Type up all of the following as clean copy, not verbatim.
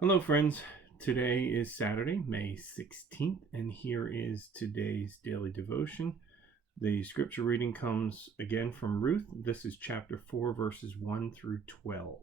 Hello, friends. Today is Saturday, May 16th, and here is today's daily devotion. The scripture reading comes again from Ruth. This is chapter 4, verses 1 through 12.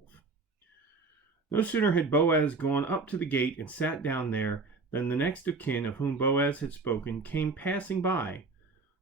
No sooner had Boaz gone up to the gate and sat down there than the next of kin of whom Boaz had spoken came passing by.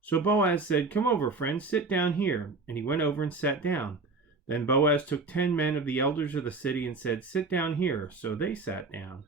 So Boaz said, "Come over, friend, sit down here." And he went over and sat down. Then Boaz took 10 men of the elders of the city and said, "Sit down here." So they sat down.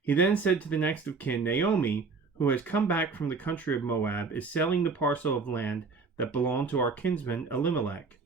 He then said to the next of kin, "Naomi, who has come back from the country of Moab, is selling the parcel of land that belonged to our kinsman Elimelech.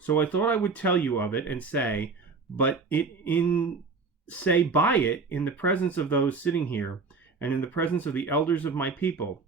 So I thought I would tell you of it and say, buy it in the presence of those sitting here and in the presence of the elders of my people.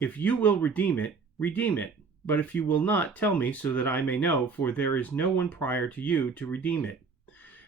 If you will redeem it, redeem it. But if you will not, tell me, so that I may know, for there is no one prior to you to redeem it,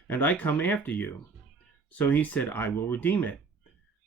and I come after you." So he said, "I will redeem it."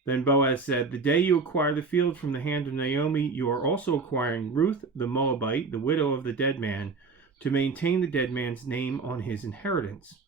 Then Boaz said, "The day you acquire the field from the hand of Naomi, you are also acquiring Ruth the Moabite, the widow of the dead man, to maintain the dead man's name on his inheritance."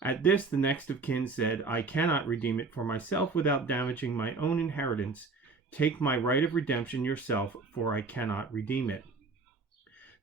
At this the next of kin said, "I cannot redeem it for myself without damaging my own inheritance. Take my right of redemption yourself, for I cannot redeem it."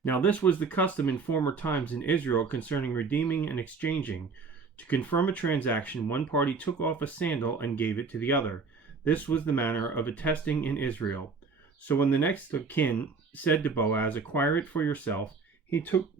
Now this was the custom in former times in Israel concerning redeeming and exchanging. To confirm a transaction, one party took off a sandal and gave it to the other. This was the manner of attesting in Israel. So when the next of kin said to Boaz, "Acquire it for yourself," he took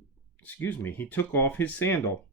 off his sandal.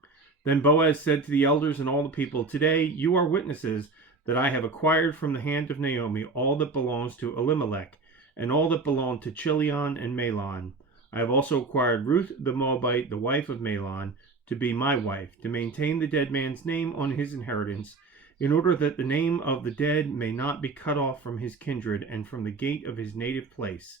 Then Boaz said to the elders and all the people, "Today you are witnesses that I have acquired from the hand of Naomi all that belongs to Elimelech, and all that belonged to Chilion and Mahlon. I have also acquired Ruth the Moabite, the wife of Mahlon, to be my wife, to maintain the dead man's name on his inheritance, in order that the name of the dead may not be cut off from his kindred and from the gate of his native place.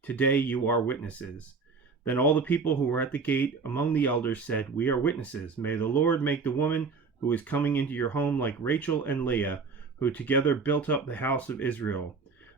Today you are witnesses." Then all the people who were at the gate among the elders said, "We are witnesses. May the Lord make the woman who is coming into your home like Rachel and Leah, who together built up the house of Israel.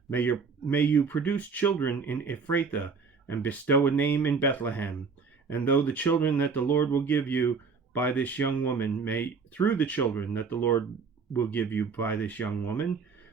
May you produce children in Ephrathah, and bestow a name in Bethlehem. And through the children that the Lord will give you by this young woman,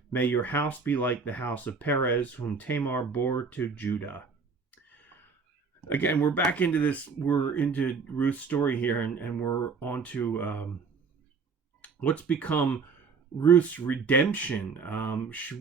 may your house be like the house of Perez, whom Tamar bore to Judah." Again, we're back into this. We're into Ruth's story here, and we're on to what's become Ruth's redemption.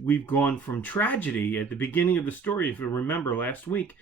We've gone from tragedy at the beginning of the story, if you remember last week.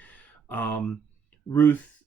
Ruth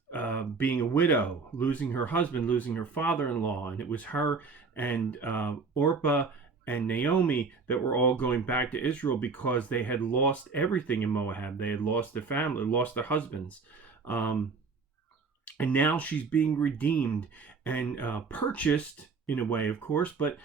being a widow, losing her husband, losing her father-in-law, and it was her and Orpah and Naomi that were all going back to Israel because they had lost everything in Moab. They had lost their family, lost their husbands. And now she's being redeemed and purchased in a way, of course, but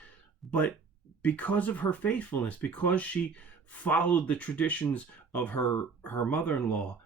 because of her faithfulness, because she followed the traditions of her mother-in-law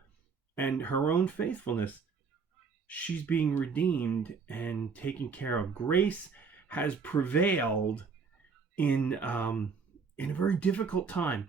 and her own faithfulness, she's being redeemed and taken care of. Grace has prevailed in a very difficult time.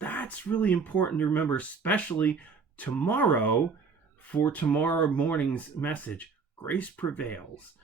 That's really important to remember, especially tomorrow, for tomorrow morning's message. Grace prevails.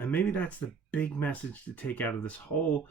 And maybe that's the big message to take out of this whole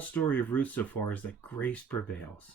story of Ruth so far, is that grace prevails.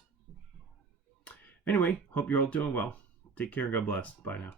Anyway, hope you're all doing well. Take care and God bless. Bye now.